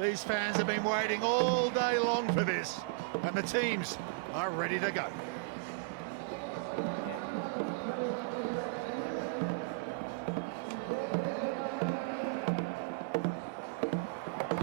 These fans have been waiting all day long for this, and the teams are ready to go.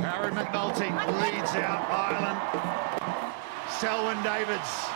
Harry McNulty leads out Ireland. Selwyn Davids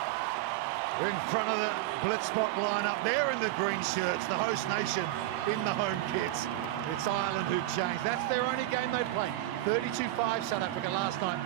in front of the Blitzbok lineup. They're in the green shirts, the host nation in the home kits. It's Ireland who changed. That's their only game they've played. 32-5 South Africa last night.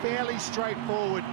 Fairly straightforward.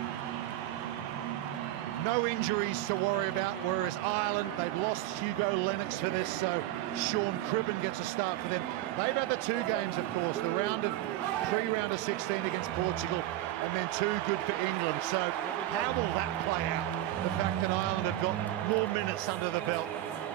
No injuries to worry about, whereas Ireland, they've lost Hugo Lennox for this, so Sean Cribben gets a start for them. They've had the two games, of course, the pre-round of 16 against Portugal, and then two good for England. So how will that play out? The fact that Ireland have got more minutes under the belt.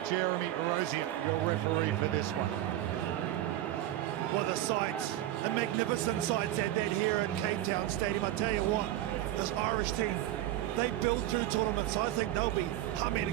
Jeremy Rosian, your referee for this one. Well, the sights, the magnificent sights at that here in Cape Town Stadium. I tell you what, this Irish team, they build through tournaments, so I think they'll be humming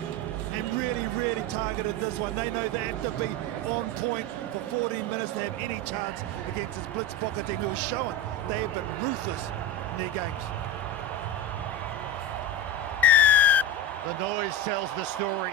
and really targeted this one. They know they have to be on point for 14 minutes to have any chance against this Blitzbok team who is showing they have been ruthless in their games. The noise tells the story.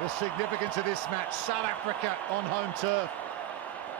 The significance of this match. South Africa on home turf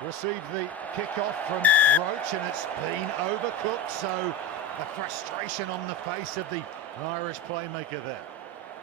received the kick-off from Roach, and it's been overcooked, so the frustration on the face of the Irish playmaker there.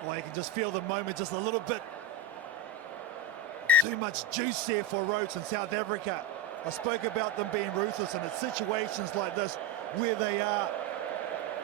Well, you can just feel the moment, just a little bit too much juice there for Roach in South Africa. I spoke about them being ruthless, and it's situations like this where they are.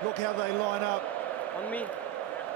Look how they line up. On me.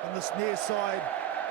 On this near side,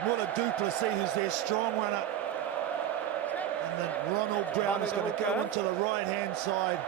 Muller du Plessis, who's their strong runner. And then Ronald Brown is going to go into the right-hand side.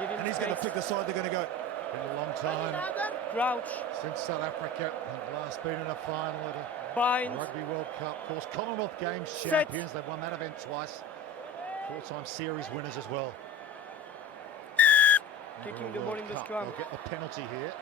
And he's going to pick the side they're going to go. Been a long time since South Africa have last been in a final at a Rugby World Cup. Of course, Commonwealth Games champions. They've won that event twice. Four-time series winners as well. Kicking the ball in the scrum. They'll get the penalty here.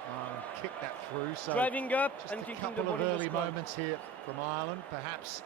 Kick that through. So driving up just and a kicking couple the ball of in the early scrum. moments here from Ireland, perhaps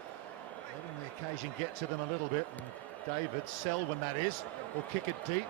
letting the occasion get to them a little bit. And David Selwyn, that is, will kick it deep.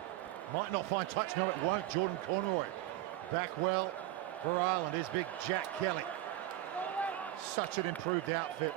Might not find touch. No, it won't. Jordan Conroy back well for Ireland is big Jack Kelly. Such an improved outfit.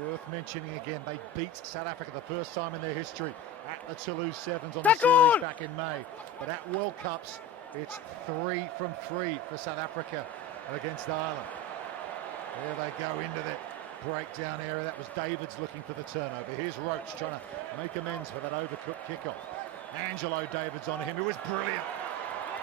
Worth mentioning again, they beat South Africa the first time in their history at the RWC7s on the series back in May. But at World Cups, it's 3 from 3 for South Africa against Ireland. There they go into the breakdown area. That was Davids looking for the turnover. Here's Roach trying to make amends for that overcooked kickoff. Angelo Davids on him, who was brilliant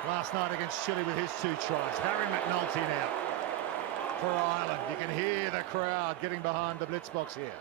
last night against Chile with his 2 tries. Harry McNulty now for Ireland. You can hear the crowd getting behind the Blitzboks here.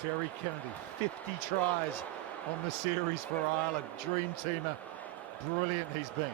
Terry Kennedy, 50 tries on the series for Ireland. Dream teamer, brilliant he's been.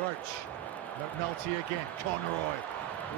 Roach, McNulty again, Conroy,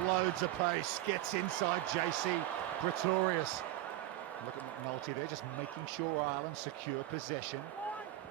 loads of pace, gets inside JC Pretorius. Look at McNulty there, just making sure Ireland secure possession.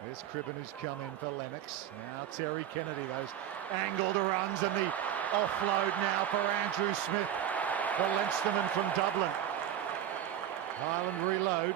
There's Cribben who's come in for Lennox. Now Terry Kennedy, those angled runs, and the offload now for Andrew Smith, the Leinsterman from Dublin. Ireland reload.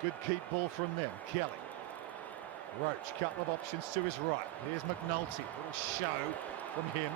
Good keep ball from them. Kelly. Roach, couple of options to his right. Here's McNulty, a little show from him.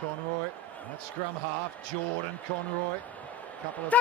Conroy, that scrum half. Jordan Conroy. Couple of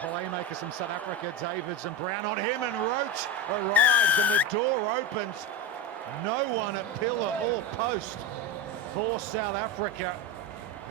playmakers from South Africa, Davids and Brown on him, and Roach arrives and the door opens. No one at pillar or post for South Africa,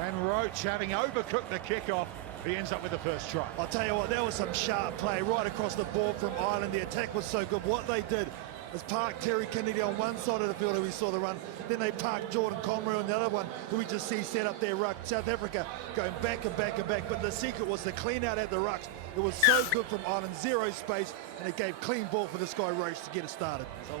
and Roach, having overcooked the kickoff, he ends up with the first try. I'll tell you what, that was some sharp play right across the board from Ireland. The attack was so good. What they did is park Terry Kennedy on one side of the field who we saw the run, then they parked Jordan Conroy on the other one who we just see set up their ruck. South Africa going back and back and back, but the secret was the clean out at the rucks. It was so good from Ireland, 0 space, and it gave clean ball for this guy Roach to get it started. There's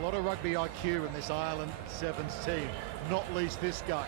a lot of rugby IQ in this Ireland Sevens team, not least this guy.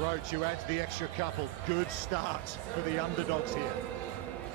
Roach, who adds the extra couple. Good start for the underdogs here.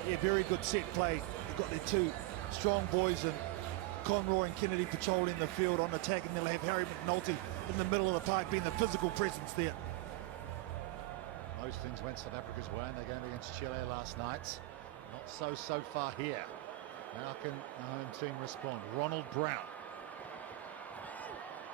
Yeah, very good set play. They've got their 2 strong boys, and Conroy and Kennedy patrolling the field on attack, and they'll have Harry McNulty in the middle of the park being the physical presence there. Most things went South Africa's way in their game against Chile last night. Not so far here. How can the home team respond? Ronald Brown.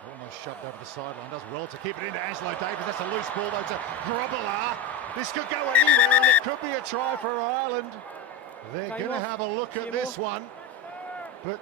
Almost shoved over the sideline, does well to keep it into Angelo Davis. That's a loose ball though to Grobbelaar. This could go anywhere and it could be a try for Ireland. They're going to have a look at this one. But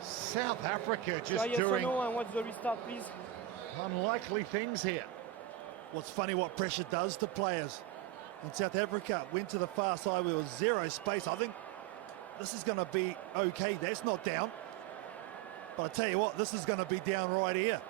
South Africa just Yes doing or no, and what's the restart, please? unlikely things here. What's funny what pressure does to players. And South Africa went to the far side with zero space. I think this is going to be okay. That's not down. But I tell you what, this is going to be down right here.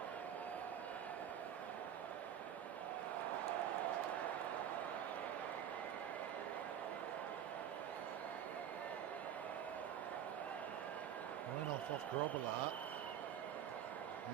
Went off Grobbelaar.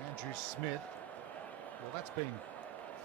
Andrew Smith. Well, that's been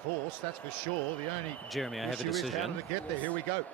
forced, that's for sure. The only Jeremy, I have a issue is how decision. did it get there? Here we go.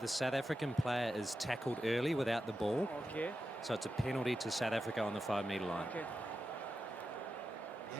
The South African player is tackled early without the ball, Okay. so it's a penalty to South Africa on the 5-metre line. Okay.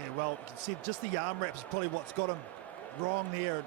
Yeah, well, you can see just the arm wraps is probably what's got him wrong there.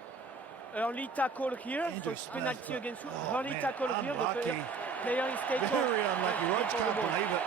Early tackle here, so Andrew it's Smith. penalty against you. Oh, Early man, tackle here, the unlucky. player is taken. Very unlucky. Rog can't believe it.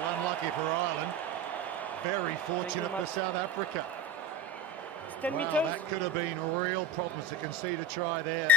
Well, unlucky for Ireland. Very fortunate for much. South Africa. It's 10 Wow, meters. that could have been real problems to concede a try there.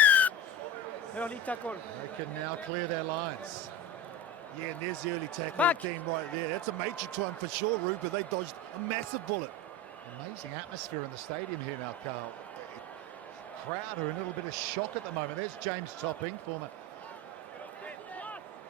Early tackle. They can now clear their lines. Yeah, and there's the early tackle Back. team right there. That's a matrix one for sure, Rupert. They dodged a massive bullet. Amazing atmosphere in the stadium here now, Carl. Crowd are in a little bit of shock at the moment. There's James Topping, former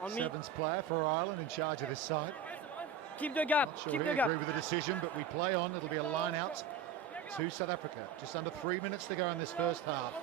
On me. Sevens player for Ireland, in charge of this side. Keep the gap. Not sure Keep he'll the gap. agree with the decision, but we play on. It'll be a line out to South Africa. Just under 3 minutes to go in this first half.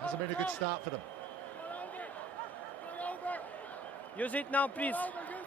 Hasn't been a good start for them. Use it now, please.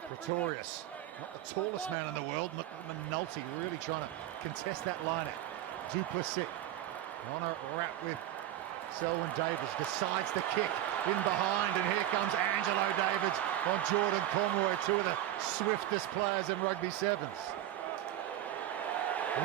Pretorius, not the tallest man in the world. McNulty really trying to contest that line out. Duplessis on a wrap with Selwyn Davis, decides to kick in behind, and here comes Angelo Davids on Jordan Conroy, two of the swiftest players in rugby sevens.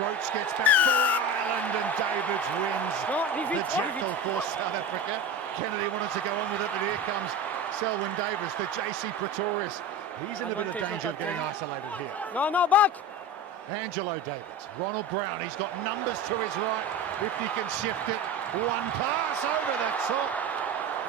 Roach gets back for Ireland, and Davids wins No, leave the it. jackal for South Africa. Kennedy wanted to go on with it, but here comes Selwyn Davis, the JC Pretorius. He's in a bit of danger of getting isolated here. No, no, back. Angelo Davids, Ronald Brown, he's got numbers to his right if he can shift it. One pass over the top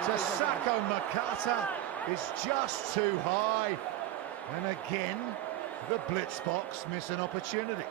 to Sako Makata is just too high. And again, the blitz box miss an opportunity.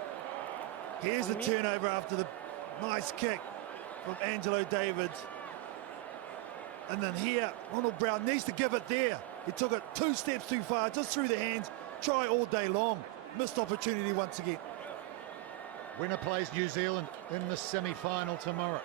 Here's the turnover after the nice kick from Angelo Davids. And then here, Ronald Brown needs to give it there. He took it 2 steps too far, just through the hands. Try all day long. Missed opportunity once again. Winner plays New Zealand in the semi-final tomorrow.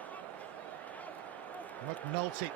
McNulty,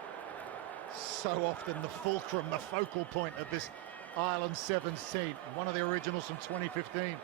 so often the fulcrum, the focal point of this Ireland Sevens team. One of the originals from 2015. And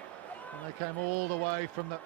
they came all the way from the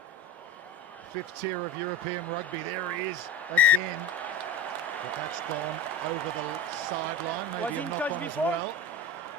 5th tier of European rugby. There he is again. But that's gone over the sideline. Maybe a knock on as well.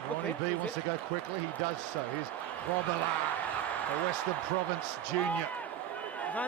Ronnie B wants to go quickly. He does so. Here's Grobbelaar, the Western Province junior,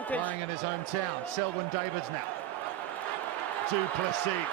playing in his hometown. Selwyn Davids now. Duplessis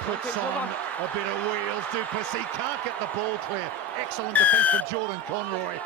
puts on a bit of wheels. Duplessis can't get the ball clear. Excellent defence from Jordan Conroy.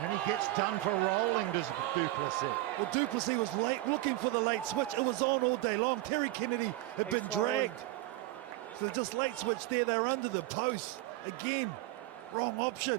And he gets done for rolling, does Duplessis. Well, Duplessis was late, looking for the late switch. It was on all day long. Terry Kennedy had been dragged. So just late switch there. They're under the post. Again, wrong option.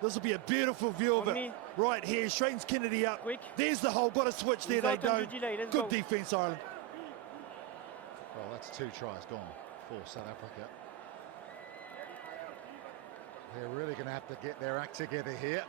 This will be a beautiful view of it. Right here, straightens Kennedy up. Quick. There's the hole. Got a switch there. They don't. Good defence, Ireland. Well, that's 2 tries gone for South Africa. They're really going to have to get their act together here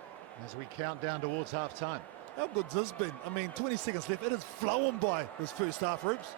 as we count down towards half-time. How good's this been? I mean, 20 seconds left. It is flowing by this first half, Roops.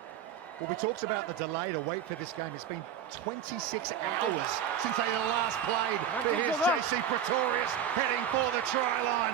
Well, we talked about the delay to wait for this game. It's been 26 hours since they last played. But here's JC Pretorius heading for the try line.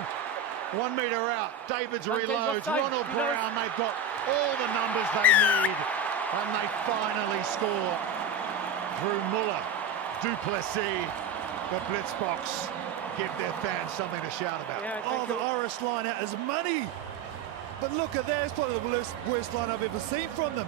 1 metre out. Davids reloads. Ronald Brown, they've got all the numbers they need. And they finally score through Muller. Duplessis, the blitz box, give their fans something to shout about. Oh, the Irish line out is money. But look at that. It's probably the worst line I've ever seen from them.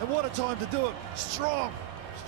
And what a time to do it. Strong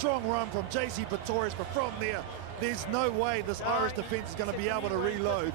run from JC Pretorius. But from there, There's no way this Irish defence is going to be able to reload.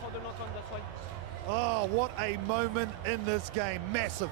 Oh, what a moment in this game. Massive.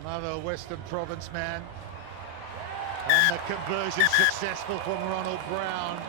Another Western Province man. And the conversion successful from Ronald Brown.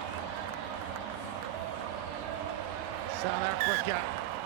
South Africa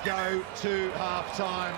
go to half-time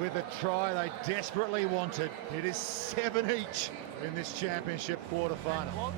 with a try they desperately wanted. It is 7 each in this championship quarter-final.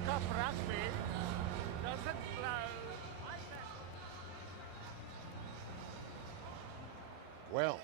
Well,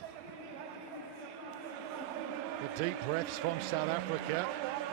the deep breaths from South Africa.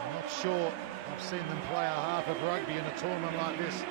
I'm not sure I've seen them play a half of rugby in a tournament like this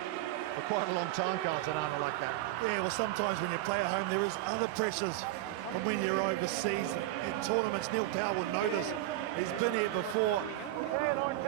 for quite a long time, Carlton Arnold, like that. Yeah, well, sometimes when you play at home, there is other pressures from when you're overseas. In tournaments, Neil Powell will know this. He's been here before.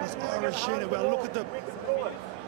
This Irish unit, well, look at them.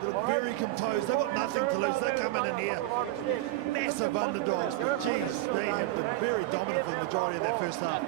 They're very composed. They've got nothing to lose. They're coming in here. Massive underdogs, but geez, they have been very dominant for the majority of that first half.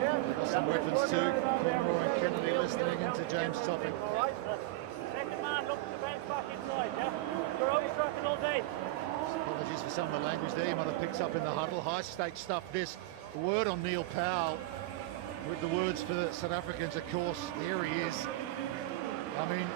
They've got some weapons too. Conroy and Kennedy listening into James Topping. Apologies for some of the language there you might have picked up in the huddle. High stakes stuff this. The word on Neil Powell with the words for the South Africans, of course. There he is. I mean,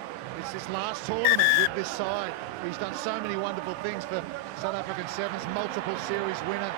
it's his last tournament with this side. He's done so many wonderful things for South African Sevens, multiple series winner,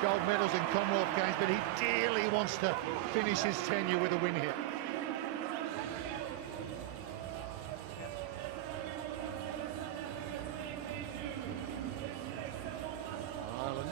gold medals in Commonwealth Games, but he dearly wants to finish his tenure with a win here. Ireland,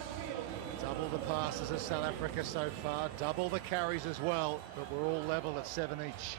double the passes of South Africa so far, double the carries as well, but we're all level at 7 each.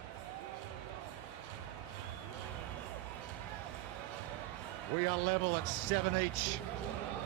We are level at 7 each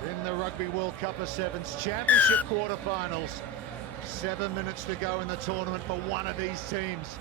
in the Rugby World Cup of Sevens Championship quarterfinals. 7 minutes to go in the tournament for one of these teams.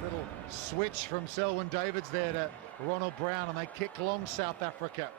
Little switch from Selwyn Davids there to Ronald Brown, and they kick long South Africa.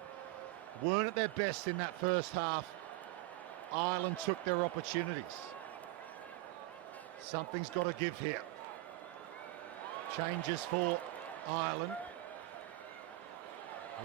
Weren't at their best in that first half. Ireland took their opportunities. Something's got to give here. Changes for Ireland.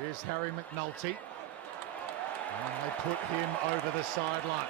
Here's Harry McNulty, and they put him over the sideline.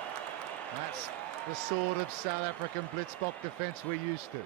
That's the sort of South African blitzbox defence we're used to.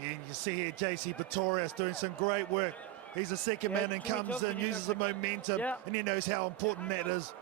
Yeah, and you see here JC Pretorius doing some great work. He's the second man and comes in, uses the momentum, and he knows how important that is.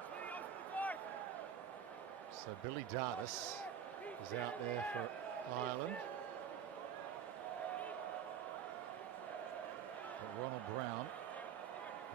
So Billy Dardis is out there for Ireland. But Ronald Brown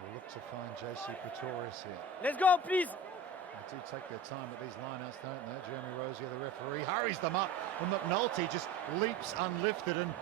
will look to find JC Pretorius here. Let's go, please. They do take their time at these lineouts, don't they? Jeremy Rosier, the referee, hurries them up, and McNulty just leaps unlifted and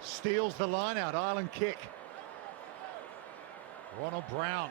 steals the lineout. Ireland kick. Ronald Brown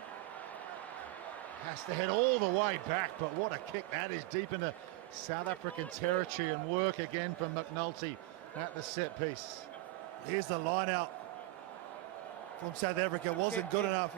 has to head all the way back, but what a kick that is, deep into South African territory, and work again from McNulty at the set piece. Here's the lineout from South Africa. Wasn't good enough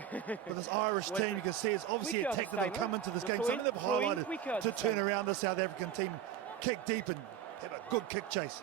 for this Irish team. You can see it's obviously a tactic they've come into this game. Something they've highlighted to turn around the South African team, kick deep and have a good kick chase.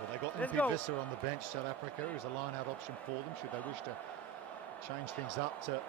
Well, they got Mpi Visser on the bench, South Africa, who's a line-out option for them, should they wish to change things up to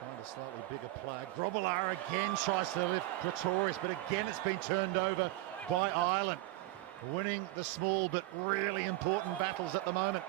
find a slightly bigger player. Grobbelaar again tries to lift Pretorius, but again it's been turned over by Ireland. Winning the small but really important battles at the moment.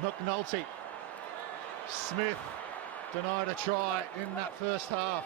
McNulty. Smith denied a try in that first half.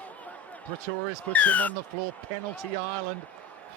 Pretorius puts him on the floor. Penalty Ireland.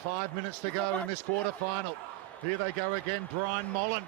5 minutes to go in this quarter-final. Here they go again. Brian Mullen.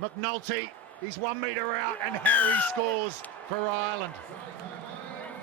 McNulty. He's 1 metre out, and Harry scores for Ireland.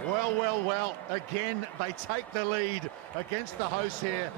Well, well, well. Again, they take the lead against the hosts here.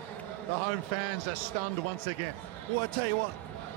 The home fans are stunned once again. Well, I tell you what,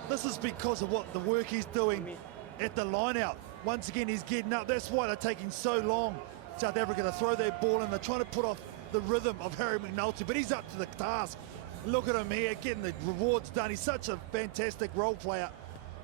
this is because of what the work he's doing at the line-out. Once again, he's getting up. That's why they're taking so long, South Africa, to throw their ball in. They're trying to put off the rhythm of Harry McNulty, but he's up to the task. Look at him here, getting the rewards done. He's such a fantastic role player.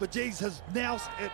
But geez, has now at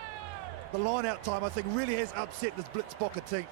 the line-out time, I think, really has upset this Blitzbokker team.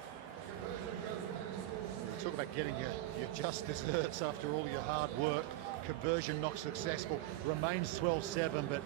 Talk about getting your just desserts after all your hard work. conversion not successful, remains 12-7, but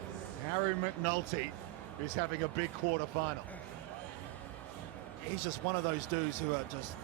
Harry McNulty is having a big quarter-final. He's just one of those dudes who are just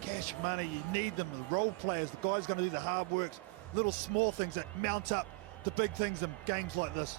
cash money. You need them, the role players, the guys going to do the hard works, little small things that mount up to big things in games like this.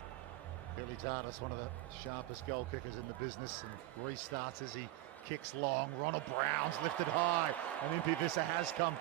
Billy Dardis, one of the sharpest goal kickers in the business, and restarts as he kicks long. Ronald Brown's lifted high, and Impi Vissa has come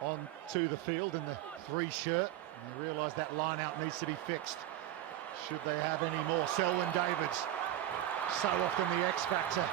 on to the field in the 3 shirt. And they realise that line out needs to be fixed should they have any more. Selwyn Davids, so often the X factor,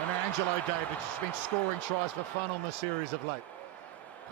and Angelo Davids has been scoring tries for fun on the series of late.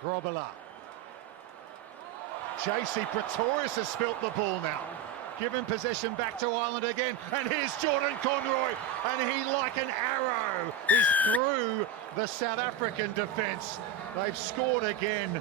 Grobela. JC Pretorius has spilt the ball now. Giving possession back to Ireland again, and here's Jordan Conroy, and he, like an arrow, is through the South African defence. They've scored again,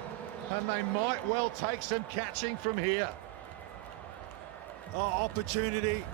and they might well take some catching from here. Oh, opportunity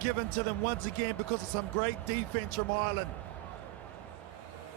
given to them once again because of some great defence from Ireland.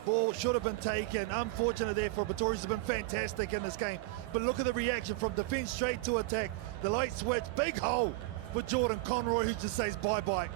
Ball should have been taken. Unfortunate there for Pretorius, has been fantastic in this game. But look at the reaction from defence straight to attack. The light switch, big hole for Jordan Conroy, who just says bye-bye.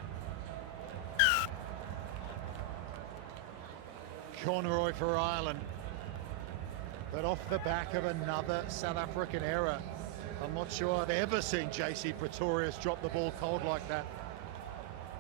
Conroy for Ireland. But off the back of another South African error. I'm not sure I've ever seen JC Pretorius drop the ball cold like that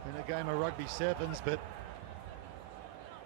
in a game of rugby sevens, but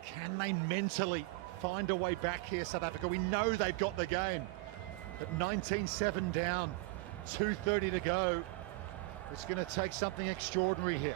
can they mentally find a way back here, South Africa? We know they've got the game, but 19-7 down, 2:30 to go. It's going to take something extraordinary here.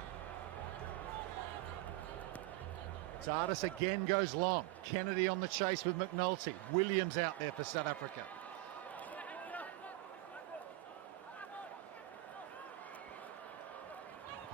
Dardis again goes long. Kennedy on the chase with McNulty. Williams out there for South Africa.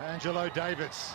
Angelo Davids,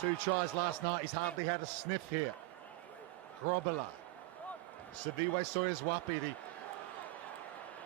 2 tries last night. He's hardly had a sniff here. Grobela. Siviwe Soyezwapi, the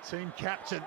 team captain.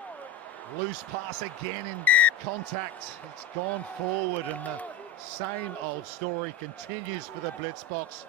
Loose pass again in contact. It's gone forward, and the same old story continues for the blitz box.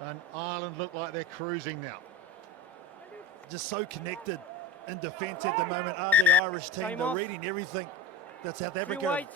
And Ireland look like they're cruising now. Just so connected in defence at the moment are the Irish team. They're reading everything that South Africa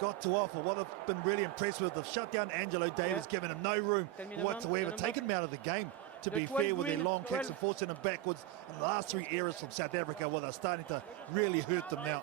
got to offer. What I've been really impressed with, they've shut down Angelo Davies, given him no room whatsoever, taken him out of the game, to be fair, with their long kicks and forcing them backwards. And the last 3 errors from South Africa, well, they're starting to really hurt them now.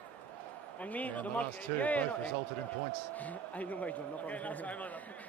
Yeah, the last 2 both resulted in points. I know my job, no problem.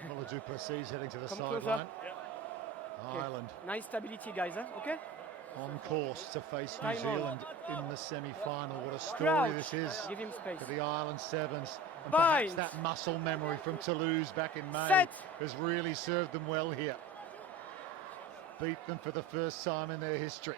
Muller du Plessis heading to the sideline. Ireland. Nice stability, guys, okay? On course to face New Zealand in the semi-final. What a story this is for the Ireland Sevens. And perhaps that muscle memory from Toulouse back in May has really served them well here. Beat them for the first time in their history.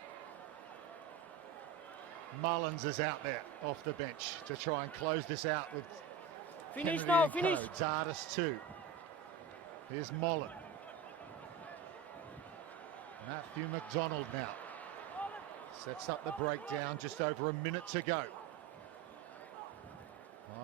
Mullins is out there off the bench to try and close this out with Finish Kennedy now, and finish. Co. Dardis 2. Here's Mollen. Matthew McDonald now. Sets up the breakdown, just over a minute to go.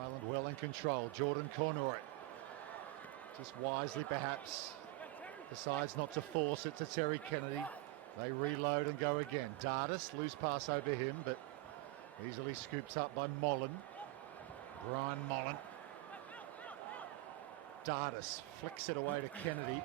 Ireland well in control. Jordan Conroy. Just wisely perhaps decides not to force it to Terry Kennedy. They reload and go again. Dardis, loose pass over him, but easily scooped up by Mollen. Brian Mollen. Dardis flicks it away to Kennedy.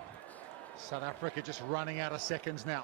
South Africa just running out of seconds now.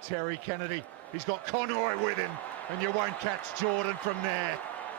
Terry Kennedy, he's got Conroy with him, and you won't catch Jordan from there.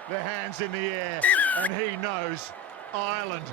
The hands in the air, and he knows Ireland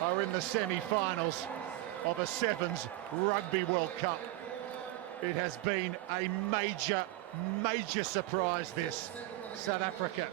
are in the semi-finals of a Sevens Rugby World Cup. It has been a major, major surprise, this. South Africa,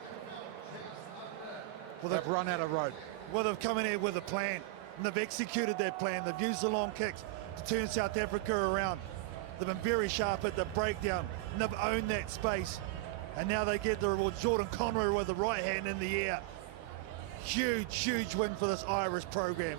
well, they've run out of road. Well, they've come in here with a plan, and they've executed their plan. They've used the long kicks to turn South Africa around. They've been very sharp at the breakdown, and they've owned that space. And now they get the reward. Jordan Conroy with the right hand in the air. Huge, huge win for this Irish program.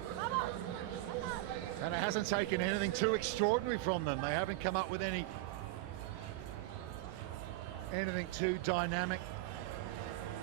And it hasn't taken anything too extraordinary from them. They haven't come up with anything too dynamic,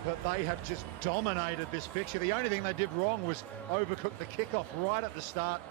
but they have just dominated this fixture. The only thing they did wrong was overcook the kickoff right at the start.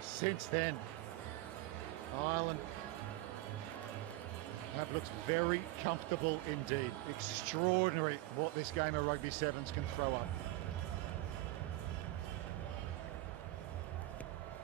Since then, Ireland have looked very comfortable indeed. Extraordinary what this game of rugby sevens can throw up.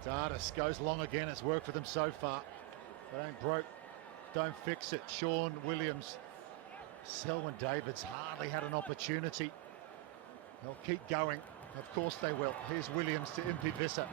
Dardis goes long again. It's worked for them so far. They ain't broke, don't fix it. Sean Williams. Selwyn Davids hardly had an opportunity. They'll keep going. Of course they will. Here's Williams to Impi Visser.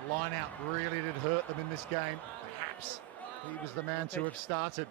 That line out really did hurt them in this game. Perhaps he was the man to have started.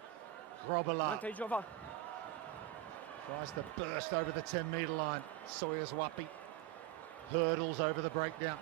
Grobela Advantage over. tries to burst over the 10-metre line. Sawyer's Wapi hurdles over the breakdown.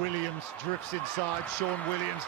Williams drifts inside. Sean Williams.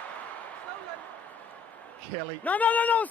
Kelly No,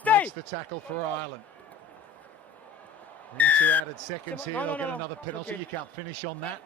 stay! makes the tackle for Ireland. Into added seconds here, they'll get another penalty. Okay. You can't finish on that.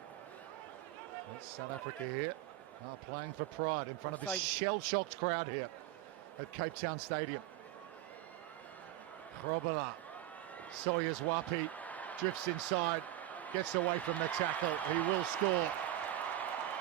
That's South Africa here, playing for pride in front of this Offside. shell-shocked crowd here at Cape Town Stadium. Grobela, Sawyer's Wapi drifts inside, gets away from the tackle. He will score.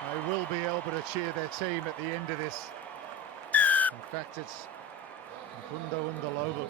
They will be able to cheer their team at the end of this. In fact, it's Mfundo Undalovu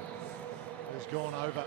who's gone over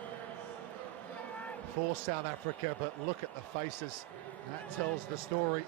for South Africa, but look at the faces. That tells the story.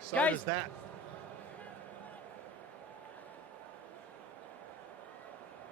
So Guys. does that.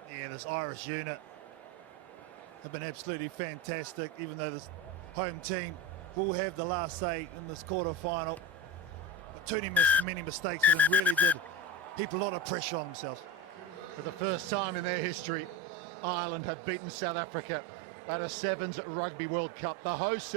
Yeah, this Irish unit have been absolutely fantastic, even though this home team will have the last say in this quarter-final. But too many mistakes for them really did heap a lot of pressure on themselves. For the first time in their history, Ireland have beaten South Africa at a Sevens Rugby World Cup. The hosts